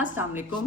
Assalamu alaikum.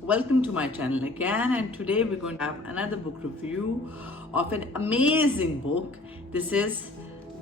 Welcome to my channel again, and today we're going to have another book review of an amazing book. This is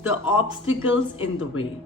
The Obstacles in the Way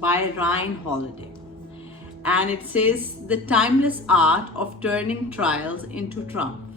by Ryan Holiday. And it says the timeless art of turning trials into triumph.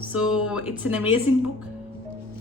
So it's an amazing book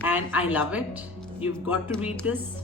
and I love it. You've got to read this.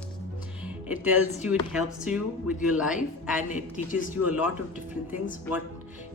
It tells you, it helps you with your life, and it teaches you a lot of different things, what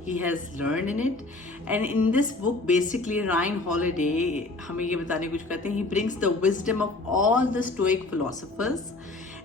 he has learned in it. And in this book, basically, Ryan Holiday हमें ये बताने की कोशिश करते हैं, he brings the wisdom of all the Stoic philosophers,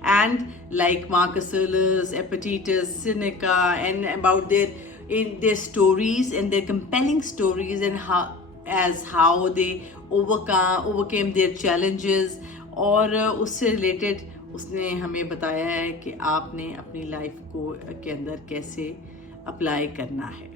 and like Marcus Aurelius, Epictetus, Seneca, and about their stories and their compelling stories, and how they overcame their challenges. और उससे related उसने हमें बताया है कि आपने अपनी लाइफ के अंदर कैसे अप्लाई करना है.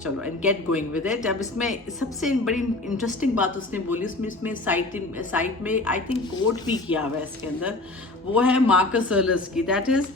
चलो and get going with it. अब इसमें सबसे बड़ी इंटरेस्टिंग बात उसने बोली, इसमें साइट में आई थिंक कोट भी किया हुआ है इसके अंदर, वो है मार्कस ऑरेलियस की. That is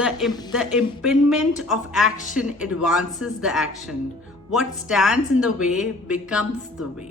the impediment of action advances the action, what stands in the way becomes the way.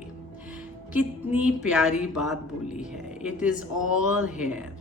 कितनी प्यारी बात बोली है. It is all here.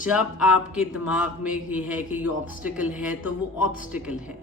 जब आपके दिमाग में ये है कि ये ऑब्स्टिकल है तो वो ऑब्स्टिकल है.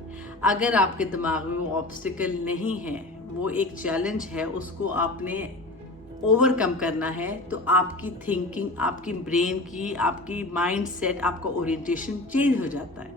अगर आपके दिमाग में वो ऑब्स्टिकल नहीं है, वो एक चैलेंज है, उसको आपने ओवरकम करना है, तो आपकी थिंकिंग, आपकी ब्रेन की, आपकी माइंड सेट, आपका ओरिएंटेशन चेंज हो जाता है,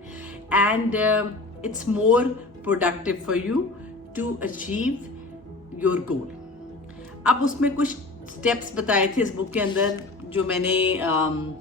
and it's more productive for you to achieve your goal. अब उसमें कुछ स्टेप्स बताए थे इस बुक के अंदर, जो मैंने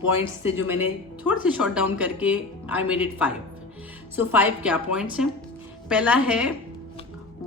पॉइंट्स थे जो मैंने थोड़े से शॉर्ट डाउन करके आई मेड इट 5. सो 5 क्या पॉइंट्स हैं? पहला है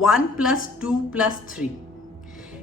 1 + 2 + 3.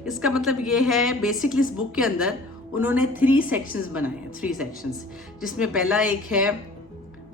इसका मतलब ये है, बेसिकली इस बुक के अंदर उन्होंने 3 सेक्शंस बनाए हैं, 3 सेक्शंस, जिसमें पहला एक है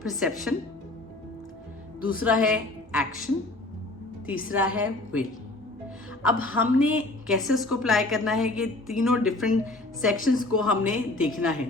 परसेप्शन, दूसरा है एक्शन, तीसरा है विल. अब हमने कैसे उसको अप्लाई करना है, ये तीनों डिफरेंट सेक्शंस को हमने देखना है.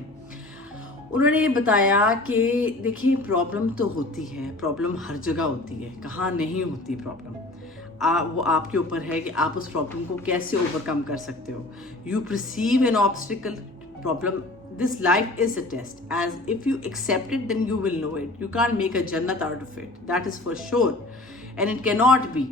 उन्होंने ये बताया कि देखिए, प्रॉब्लम तो होती है, प्रॉब्लम हर जगह होती है, कहाँ नहीं होती प्रॉब्लम. वो आपके ऊपर है कि आप उस प्रॉब्लम को कैसे ओवरकम कर सकते हो. You perceive an obstacle problem. This life is a test, as if you accept it then you will know it. You can't make a जन्नत out of it, that is for sure, and it can not be.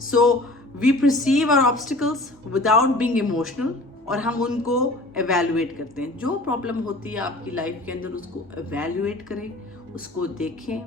So we perceive our obstacles without being emotional, और हम उनको evaluate करते हैं. जो problem होती है आपकी लाइफ के अंदर, उसको evaluate करें, उसको देखें,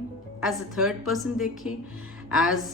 as a third person देखें, as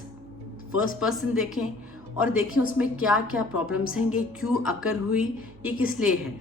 first person देखें, और देखें उसमें क्या क्या प्रॉब्लम्स हैं, ये क्यों अकर हुई, ये किस लिए है.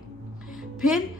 फिर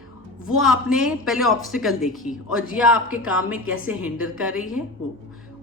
वो आपने पहले ऑब्स्टिकल देखी और ये आपके काम में कैसे हिंडर कर रही है वो.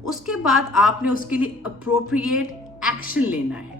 उसके बाद आपने उसके लिए अप्रोप्रिएट एक्शन लेना है.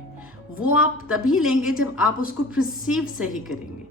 वो आप तभी लेंगे जब आप उसको परसीव सही करेंगे.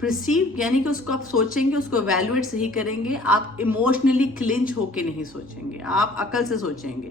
परसीव यानी कि उसको आप सोचेंगे, उसको एवेल्युएट सही करेंगे. आप इमोशनली क्लिंच होके नहीं सोचेंगे, आप अकल से सोचेंगे,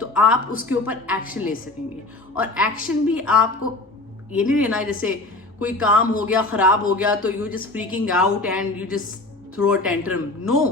तो आप उसके ऊपर एक्शन ले सकेंगे. और एक्शन भी आपको ये नहीं लेना है जैसे कोई काम हो गया, खराब हो गया, तो you just freaking out and you just throw a tantrum. No,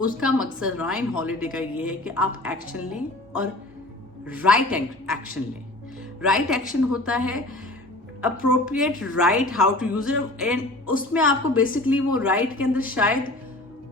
उसका मकसद रायन हॉलिडे का ये है कि आप एक्शन लें और राइट एक्शन लें. राइट एक्शन होता है appropriate right, how to use it, and उसमें आपको बेसिकली वो राइट के अंदर शायद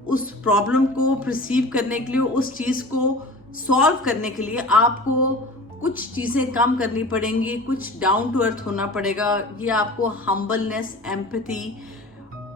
उस प्रॉब्लम को परसीव करने के लिए, उस चीज को सॉल्व करने के लिए आपको कुछ चीजें कम करनी पड़ेंगी, कुछ डाउन टू अर्थ होना पड़ेगा. ये आपको हम्बलनेस, एम्पैथी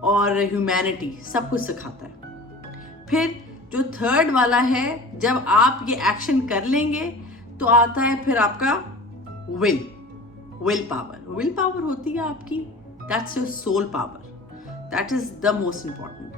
और ह्यूमैनिटी सब कुछ सिखाता है. फिर जो थर्ड वाला है, जब आप ये एक्शन कर लेंगे तो आता है फिर आपका विल पावर. विल पावर होती है आपकी, that's your soul power. That is the most important.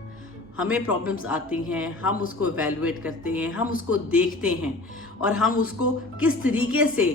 हमें प्रॉब्लम्स आती हैं, हम उसको एवेल्युएट करते हैं, हम उसको देखते हैं, और हम उसको किस तरीके से,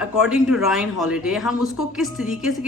अकॉर्डिंग टू रायन हॉलिडे, हम उसको किस तरीके से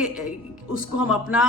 उसको हम अपना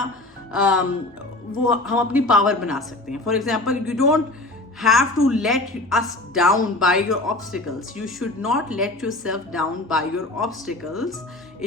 हम अपनी पावर बना सकते हैं. For example, you don't have to let us down by your obstacles. You should not let yourself down by your obstacles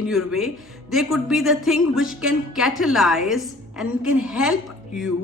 in your way. They could be the thing which can catalyze and can help you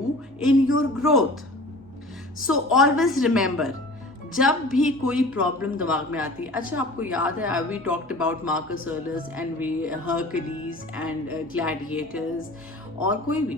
in your growth. So always remember जब भी कोई problem दिमाग में आती है, अच्छा आपको याद है we talked about Marcus Aurelius and we Hercules and gladiators, और कोई भी,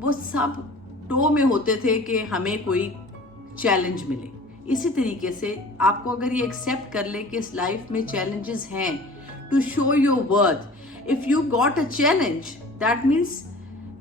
वो सब टो में होते थे कि हमें कोई चैलेंज मिले। इसी तरीके से आपको अगर ये एक्सेप्ट कर ले कि इस लाइफ में चैलेंजेस हैं, to show your worth, if you got a challenge that means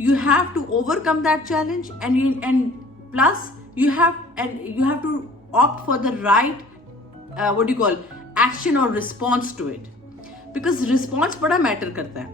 you have to overcome that challenge, and plus you have to opt for the right what do you call action or response to it, because response बड़ा matter करता है।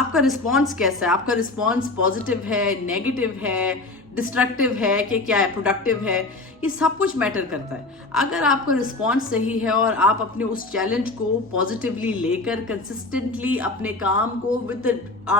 आपका response कैसा है, आपका response positive है, negative है, destructive है कि क्या है, प्रोडक्टिव है, ये सब कुछ मैटर करता है। अगर आपका रिस्पॉन्स सही है और आप अपने उस चैलेंज को पॉजिटिवली लेकर कंसिस्टेंटली अपने काम को with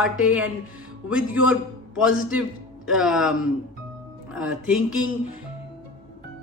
arete and with your positive thinking,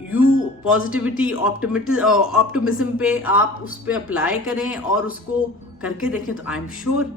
you positivity optimism पे आप उस पे अप्लाई करें और उसको करके देखें, तो I am sure,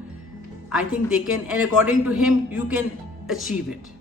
I think they can, and according to him you can achieve it.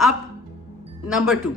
अब नंबर 2,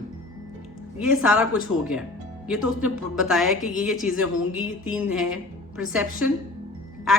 ये सारा कुछ हो गया, ये तो उसने बताया कि ये चीजें होंगी, 3 हैं, परसेप्शन,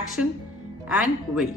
एक्शन एंड वे,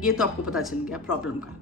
ये तो आपको पता चल गया प्रॉब्लम का।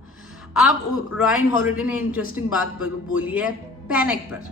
अब रायन हॉलिडे ने इंटरेस्टिंग बात बोली है पैनिक पर।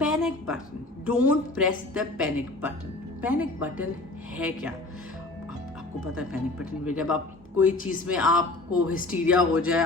Panic button, don't press the panic button. Panic button है क्या? आपको पता है पैनिक बटन में जब आप कोई चीज में आपको हिस्टीरिया हो जाए,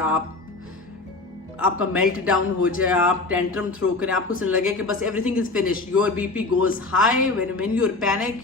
आपका मेल्ट डाउन हो जाए, आप टेंट्रम थ्रो करें, आपको लगे कि बस everything is finished, your BP goes high, when you're panic,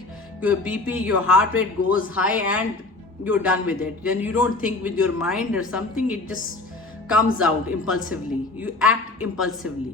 your BP, your heart rate goes high and you're done with it. Then you don't think with your mind or something, it just comes out impulsively. You act impulsively.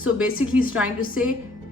So basically he's trying to say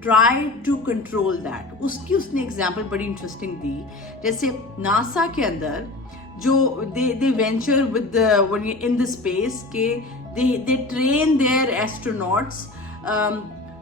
try to control that. उसने example बड़ी interesting दी, जैसे NASA के अंदर जो they venture with the when you in the space के they train their astronauts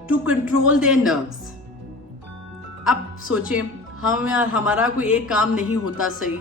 to control their nerves. अब सोचें हमारा कोई एक काम नहीं होता सही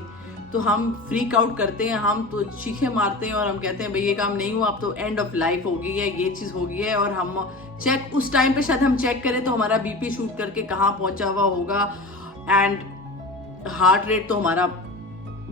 तो हम फ्रीक आउट करते हैं, हम तो चीखे मारते हैं और हम कहते हैं भाई ये काम नहीं हुआ, अब तो एंड ऑफ लाइफ हो गई है, ये चीज हो गई है, और हम चेक उस टाइम पे शायद हम चेक करें तो हमारा बीपी शूट करके कहाँ पहुंचा हुआ होगा एंड हार्ट रेट तो हमारा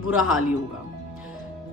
बुरा हाल ही होगा।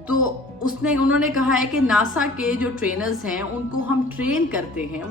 तो उन्होंने कहा है कि नासा के जो ट्रेनर्स हैं उनको हम ट्रेन करते हैं।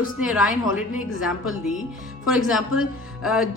उसने रायन हॉलिडे ने एग्जाम्पल दी, फॉर एग्जाम्पल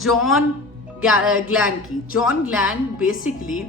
जॉन ग्लैन की। जॉन ग्लैन बेसिकली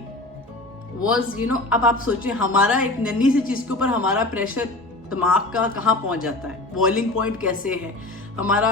वॉज अब आप सोचें हमारा एक नन्ही सी चीज के ऊपर हमारा प्रेशर दिमाग का कहाँ पहुंच जाता है, बॉइलिंग पॉइंट कैसे है, हमारा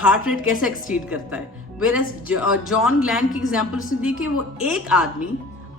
हार्ट रेट कैसे एक्सीड करता है। वेयरएज जॉन ग्लैन की एग्जांपल से दी कि वो एक आदमी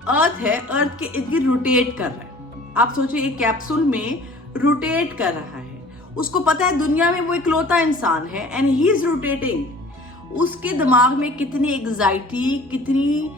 अर्थ है, अर्थ के इर्द गिर्द रोटेट कर रहा है। आप सोचिए एक कैप्सूल में रोटेट कर रहा है, उसको पता है दुनिया में वो इकलौता इंसान है एंड ही इज रोटेटिंग। उसके दिमाग में कितनी एंग्जाइटी, कितनी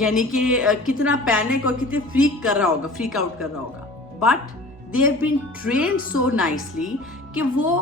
यानी कि कितना पैनिक और कितने फ्रीक आउट कर रहा होगा। But they have been trained so nicely कि वो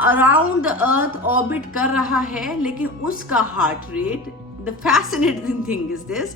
अराउंड द अर्थ ऑर्बिट कर रहा है, लेकिन उसका heart rate, the fascinating thing is this,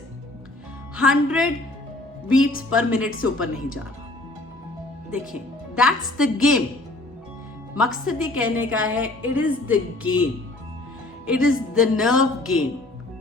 100 beats per minute से ऊपर नहीं जा रहा। देखिए दैट्स द गेम। मकसद ये कहने का है, it is the game, it is the nerve game.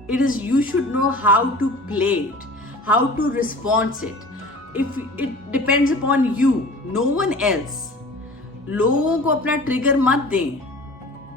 It is, you should know how to play it, how to respond it. If it depends upon you, no one else. लोगों को अपना trigger मत दें,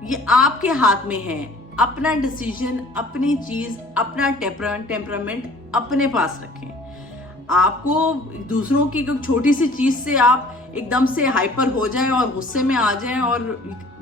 ये आपके हाथ में है। अपना डिसीजन, अपनी चीज, अपना टेम्परामेंट अपने पास रखें। आपको दूसरों की छोटी सी चीज से आप एकदम से हाइपर हो जाए और गुस्से में आ जाए, और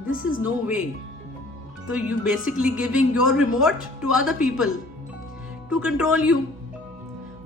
this is no way. So you basically giving your remote to other people to control you.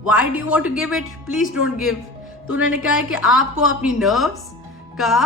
Why do you want to give it? Please don't give. तो उन्होंने कहा है कि आपको अपनी nerves का,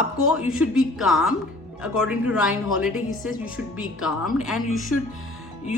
आपको you should be calmed. According to Ryan Holiday, he says you should be calmed and you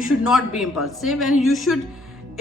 should not be impulsive and you should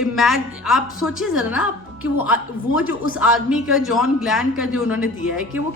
imagine. आप सोचिए जरा ना कि वो जो उस आदमी का, जॉन ग्लैन का जो उन्होंने दिया है कि वो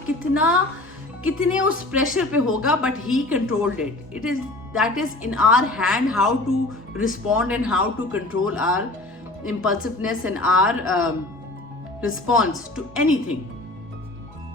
कितने उस प्रेशर पे होगा, but he controlled it. It is that is in our hand how to respond and how to control our impulsiveness and our response to anything.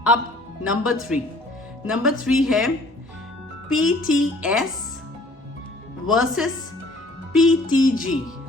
अब नंबर 3 है PTS, वर्सेस PTG.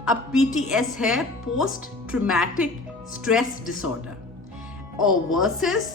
अब PTS है post traumatic stress disorder और versus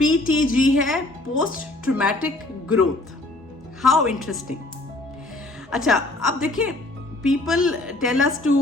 PTG है post traumatic growth. How interesting. अच्छा, अब देखिए, people tell us to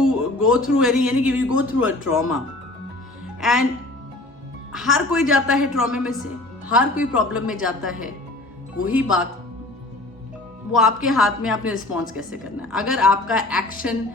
go through यानी कि we go through a trauma, and हर कोई जाता है ट्रॉमे में से, हर कोई प्रॉब्लम में जाता है. वही बात, वो आपके हाथ में, आपने रिस्पॉन्स कैसे करना है. अगर आपका एक्शन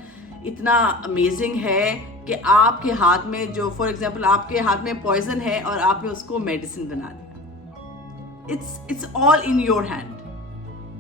इतना अमेजिंग है कि आपके हाथ में, जो फॉर एग्जांपल आपके हाथ में पॉइजन है और आपने उसको मेडिसिन बना दिया, it's all in your hand.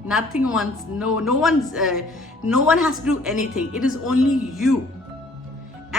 Nothing wants, no one has to do anything. It is only you.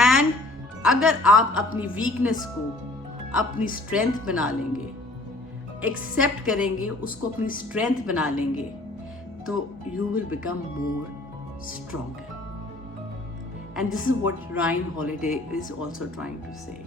And अगर आप अपनी वीकनेस को अपनी स्ट्रेंथ बना लेंगे, एक्सेप्ट करेंगे, उसको अपनी स्ट्रेंथ बना लेंगे, तो you will become more stronger. And this is what Ryan Holiday is also trying to say.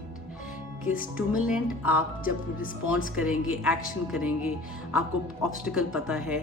कि स्टिमुलेंट आप जब रिस्पॉन्स करेंगे, एक्शन करेंगे, आपको ऑब्स्टिकल पता है,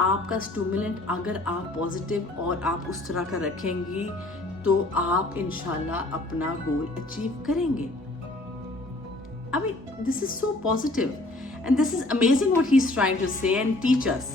आपका स्टिमुलेंट अगर आप पॉजिटिव और आप उस तरह का रखेंगी तो आप इंशाल्लाह अपना गोल अचीव करेंगे. I mean, this is so positive and this is amazing what he's trying to say and teach us.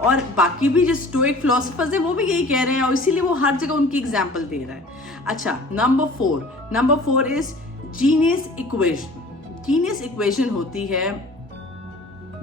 और बाकी भी जो स्टोइक फिलोसफर्स हैं वो भी यही कह रहे हैं और इसीलिए वो हर जगह उनकी एग्जाम्पल दे रहा है. अच्छा, number four is genius equation. Genius equation होती है,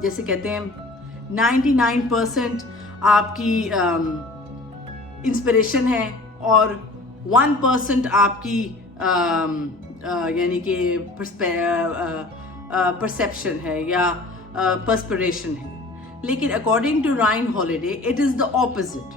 जैसे कहते हैं 99% आपकी इंस्पिरेशन है और 1% आपकी यानी कि परसेप्शन है या पर्सपिरेशन है. लेकिन according to Ryan Holiday it is the opposite.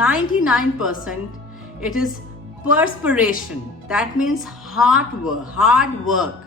99% it is perspiration, that means hard work,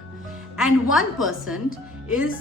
and 1% is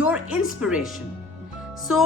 your inspiration. So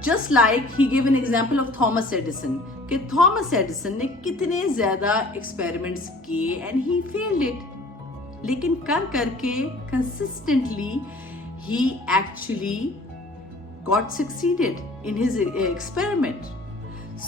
just like he gave an example of Thomas Edison, कि Thomas Edison ने कितने ज्यादा experiments किए and he failed it, लेकिन करके consistently he actually got succeeded in his experiment.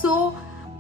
So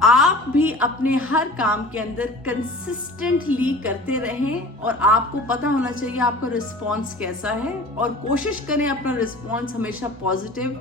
आप भी अपने हर काम के अंदर कंसिस्टेंटली करते रहें और आपको पता होना चाहिए आपका रिस्पॉन्स कैसा है और कोशिश करें अपना रिस्पॉन्स हमेशा पॉजिटिव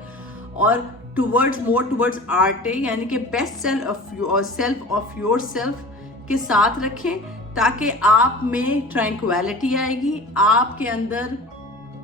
और मोर टुवर्ड्स आर्ट, यानी कि best self of your self के साथ रखें ताकि आप में ट्रैंक्विलिटी आएगी, आपके अंदर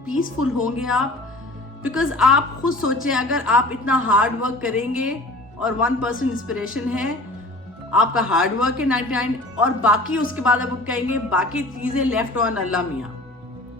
पीसफुल होंगे आप. बिकॉज आप खुद सोचें, अगर आप इतना हार्ड वर्क करेंगे और 1% इंस्पिरेशन है, आपका हार्ड वर्क है 99 और बाकी उसके बाद आप कहेंगे बाकी चीजें लेफ्ट ऑन अल्लाह मियाँ,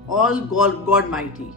all God mighty.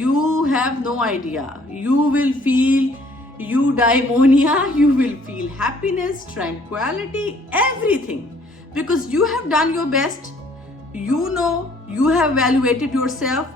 You have no idea. You will feel eudaimonia, you will feel happiness, tranquility, everything, because you have done your best. You know, you have evaluated yourself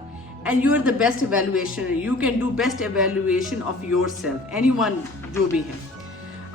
and you are the best evaluation. You can do best evaluation of yourself, anyone जो भी है.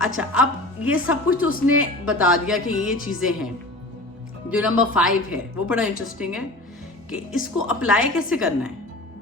अच्छा, अब ये सब कुछ तो उसने बता दिया कि ये चीजें हैं. जो नंबर 5 है वो बड़ा इंटरेस्टिंग है कि इसको अप्लाई कैसे करना है.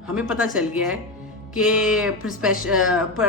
हमें पता चल गया है कि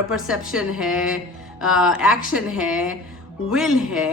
परसेप्शन है, एक्शन है, विल है,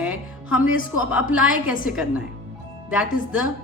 हमने इसको अब अप्लाई कैसे करना है. दैट इज द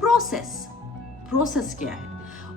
प्रोसेस क्या है.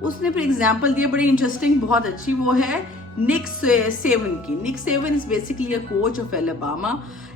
उसने फिर एग्जाम्पल दिया बड़ी इंटरेस्टिंग, बहुत अच्छी, वो है निक सेवन की. Nick Saban is basically a coach of Alabama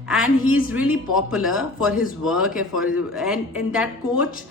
and he is really popular for his work and that coach.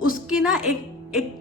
उसकी ना एक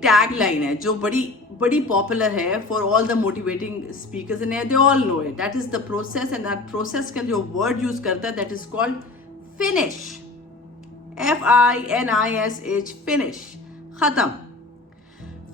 टैग लाइन है जो बड़ी पॉपुलर है for all the motivating speakers and they all know it. That is the process and that process का जो word use करता है that is called finish. FINISH, finish, खत्म.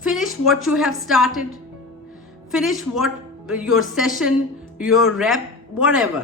Finish what you have started. Finish your session, your rep, whatever.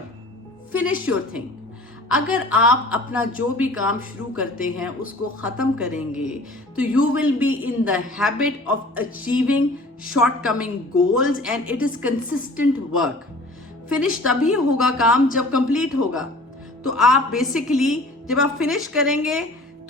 Finish your thing. अगर आप अपना जो भी काम शुरू करते हैं उसको खत्म करेंगे तो you will be in the habit of achieving shortcoming goals and it is consistent work. Finish तभी होगा काम जब complete होगा. तो आप basically जब आप finish करेंगे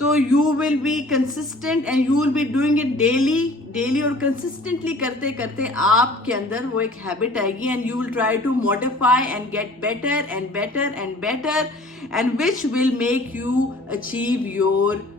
तो you will be consistent and you will be doing it daily. Daily और कंसिस्टेंटली करते करते आपके अंदर वो एक हैबिट आएगी and you will try to modify and get better and better and better and which will make you achieve your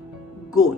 goal.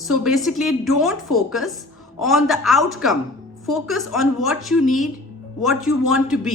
So basically, don't focus on the outcome. Focus on what you need, what you want to be.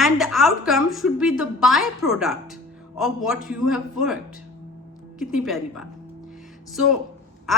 And the outcome should be the byproduct of what you have worked. कितनी प्यारी बात. So,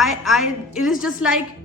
it is just like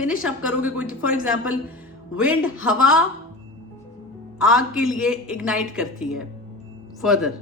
finish up करोगे कोई, for example, wind, हवा आग के लिए ignite करती है further.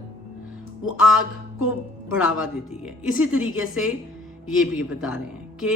वो आग को बढ़ावा देती है. इसी तरीके से ये भी बता रहे हैं कि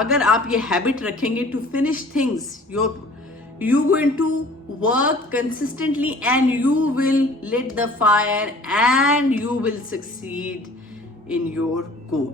अगर आप ये हैबिट रखेंगे to finish things, you going to work consistently and you will lit the fire and you will succeed in your goal.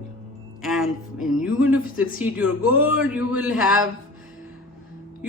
And when you're going to succeed your goal, you will have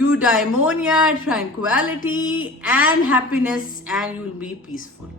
eudaimonia, tranquility and happiness, and you will be peaceful.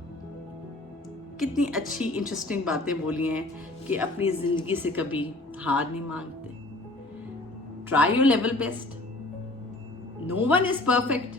कितनी अच्छी interesting बातें बोली हैं कि अपनी जिंदगी से कभी हार नहीं मांगते. Try your level best. No one is perfect,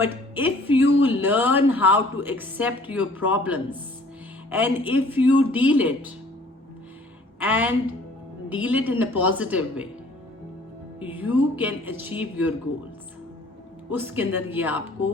but if you learn how to accept your problems and if you deal it in a positive way, you can achieve your goals. उसके अंदर ये आपको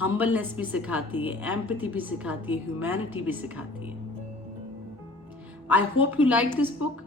humbleness भी सिखाती है, empathy भी सिखाती है, ह्यूमैनिटी भी सिखाती है. I hope you like this book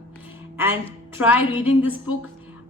and try reading this book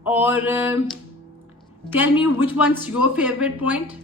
और tell me which one's your favorite point.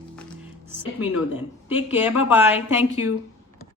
Let me know then. Take care. Bye bye. Thank you.